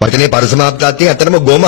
වචනේ පරිසමාප්තාර්ථයෙන් ඇත්තටම ගොම.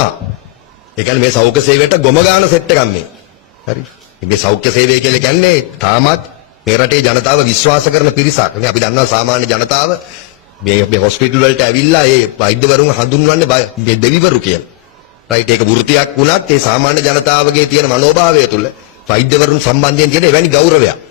ඒ කියන්නේ මේ සෞඛ්‍ය සේවයට ගොම ගන්න සෙට් එකක් මේ. හරි. මේ සෞඛ්‍ය සේවය කියලා කියන්නේ තාමත් මේ රටේ ජනතාව විශ්වාස කරන පිරිසක්. නේ අපි දන්නවා සාමාන්‍ය ජනතාව මේ හොස්පිටල් වලට ඇවිල්ලා ඒ වෛද්‍යවරුන් හඳුන්වන්නේ දෙවිවරු කියලා. රයිට් ඒක වෘත්තියක් වුණත් ඒ සාමාන්‍ය ජනතාවගේ තියෙන මනෝභාවය තුළ වෛද්‍යවරුන් සම්බන්ධයෙන් තියෙන එවැනි ගෞරවයක්.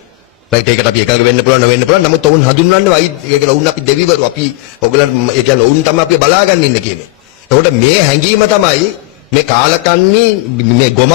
රයිට් ඒකට අපි එකඟ වෙන්න පුළුවන් නොවෙන්න පුළුවන්. නමුත් ඔවුන් හඳුන්වන්නේ ඒක ඔවුන් අපි දෙවිවරු අපි ඔයගලන් ඒ කියන්නේ ඔවුන් තමයි අපි බලාගන්න ඉන්නේ කියන්නේ. ඒකට මේ හැඟීම තමයි මේ කාලකන්ණී මේ ගොම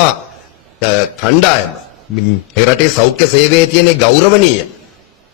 කණ්ඩායම මේ රටේ සෞඛ්‍ය සේවයේ තියෙන ගෞරවණීය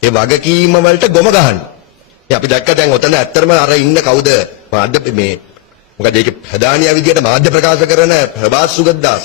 ඒ වගකීම වලට ගොම ගහන්නේ. අපි දැක්ක දැන් ඔතන ඇත්තටම අර ඉන්න කවුද මේ මොකද ඒකේ ප්‍රධානියා විදියට මාධ්‍ය ප්‍රකාශ කරන ප්‍රභාස් සුගතදාස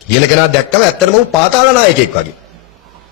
කියන කෙනා දැක්කම ඇත්තටම ඌ පාතාල නායකයෙක් වගේ.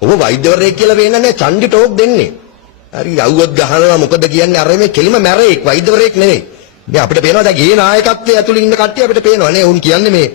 ඔබ වෛද්‍යවරයෙක් කියලා වෙන්නේ නැහැ චණ්ඩි ටෝක් දෙන්නේ. හරි යවුවත් ගහනවා මොකද කියන්නේ අර මේ කෙලිම මැරෙක් වෛද්‍යවරයෙක් නෙවෙයි. මේ අපිට පේනවා දැන් ගේ නායකත්වයේ ඇතුළේ ඉන්න කට්ටිය අපිට පේනවා නේ උන් කියන්නේ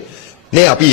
මේ අපි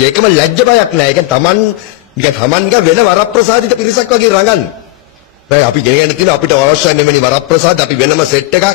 ඒකම ලැජ්ජ බයක් නැහැ. ඒ කියන්නේ තමන් වෙන වරප්‍රසාදිත පිරිසක් වගේ රඟන්නේ. දැන් අපි ගෙනගෙන තියෙන අපිට අවශ්‍ය නෙමෙයි වරප්‍රසාද අපි වෙනම සෙට් එකක්.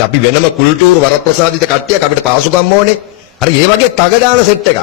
අපි වෙනම කුල්ටූර් වරප්‍රසාදිත කට්ටියක් අපිට පාසුකම් ඕනේ. හරි ඒ වගේ තගදාන සෙට් එකක්.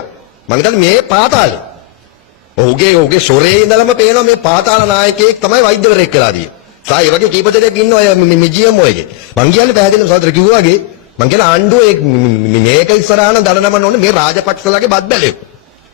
මම හිතන්නේ මේ පාතාලේ ඔහුගේ ෂොරේ ඉඳලම පේනවා මේ පාතාල නායකයෙක් තමයි වෛද්‍යවරයෙක් කියලා දී. සා ඒ වගේ කීප දෙනෙක් ඉන්නවා මේ GMO එකේ. මං කියන්නේ පැහැදිලිව සාදර කිව්වා වගේ මං කියන ආණ්ඩුව මේක ඉස්සරහන දරනමන්න ඕනේ මේ රාජපක්ෂලාගේ බත් බැලේ.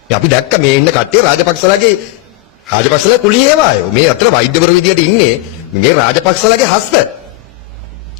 අපි දැක්ක මේ ඉන්න කට්ටිය රාජපක්ෂලා කුලියේ ඒවායෝ. මේ අතර වෛද්‍යවරු විදියට ඉන්නේ මේ රාජපක්ෂලාගේ හස්ත.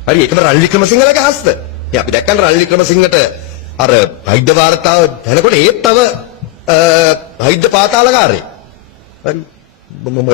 හරි ඒකම රනිල් වික්‍රමසිංහලගේ හස්ත. අපි දැක්කම රනිල් වික්‍රමසිංහට අර වෛද්‍ය වාර්තාව දැනකොට ඒත් තව වෛද්‍ය පාතාලකාරයෙක්. හරි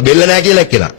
බෙල්ල නැහැ කියලා එක්කෙනා.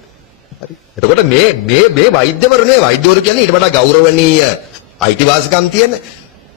හරි. එතකොට මේ වෛද්‍යවරු කියන්නේ ඊට වඩා ගෞරවණීය අයිතිවාසිකම් තියෙන.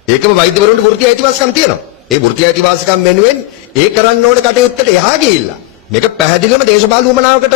ඒකම වෛද්‍යවරුන්ට වෘත්තීය අයිතිවාසිකම් තියෙනවා. ඒ වෘත්තීය අයිතිවාසිකම් වෙනුවෙන් ඒ කරන්න ඕන කටයුත්තට එහා ගිහිල්ලා මේක පැහැදිලිවම දේශපාලන උමනාවකට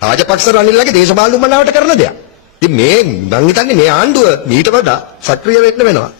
රාජපක්ෂ රනිල්ලගේ දේශපාලන උමනාවට කරන දෙයක්. ඉතින් මේ මං හිතන්නේ මේ ආණ්ඩුව ඊට වඩා සක්‍රිය වෙන්න වෙනවා.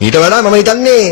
ඊට වඩා මම හිතන්නේ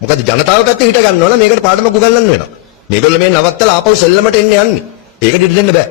මොකද ජනතාව පැත්තේ හිට ගන්නවා නම් මේකට පාඩමක් උගන්වන්න වෙනවා. මේගොල්ලෝ මේ නවත්තලා ආපහු සෙල්ලමට එන්න යන්නේ. ඒකට ඉඩ දෙන්න බෑ.